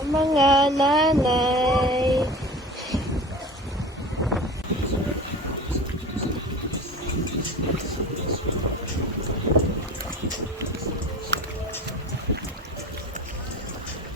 Ang mga nanay.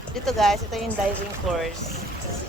Dito guys, ito yung diving course.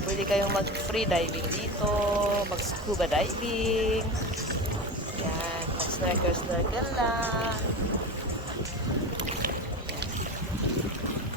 Pwede kayong mag-free diving dito, mag-scuba diving. Yan, mag-snorkel lang.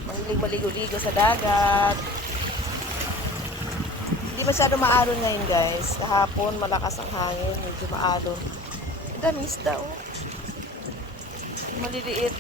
Mahilig maligo-ligo sa dagat. Hindi masyado maalon ngayon guys. Kahapon malakas ang hangin, medyo maalon. Ang daming isda oh. Maliliit.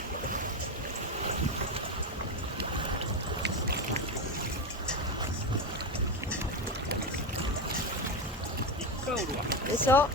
So,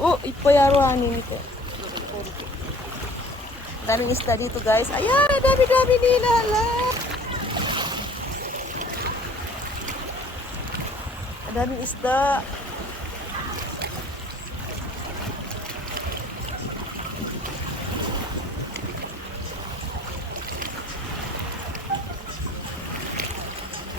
oh, ipayaruhanin ito. Daming isda dito guys. Ayan, dami-dami nila. Hala. Daming isda.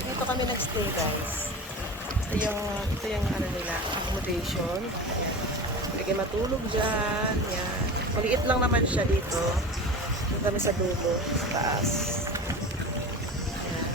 Dito kami nagstay guys. Ito yung ano nila, accommodation. Ayan. Pwede kayo matulog dyan. Yan. Maliit lang naman siya dito. Dito kami sa dulo, sa taas. Ayan.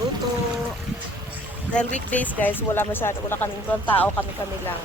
Luto. Dahil weekdays guys, wala kaming tao, kami lang.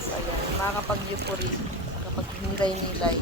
So ayan, makakapag-euphoria, makakapag-nilay-nilay.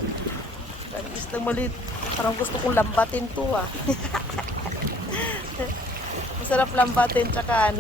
Pero isang maliit, parang gusto kong lambatin to ah. Masarap lambatin, tsaka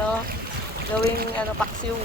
gawing paksiw.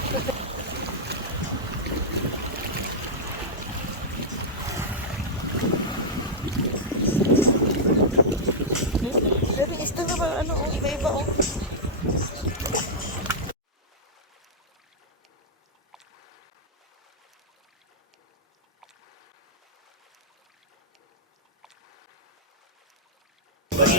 Pero isda na ba, iba-iba oh.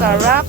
Sarap.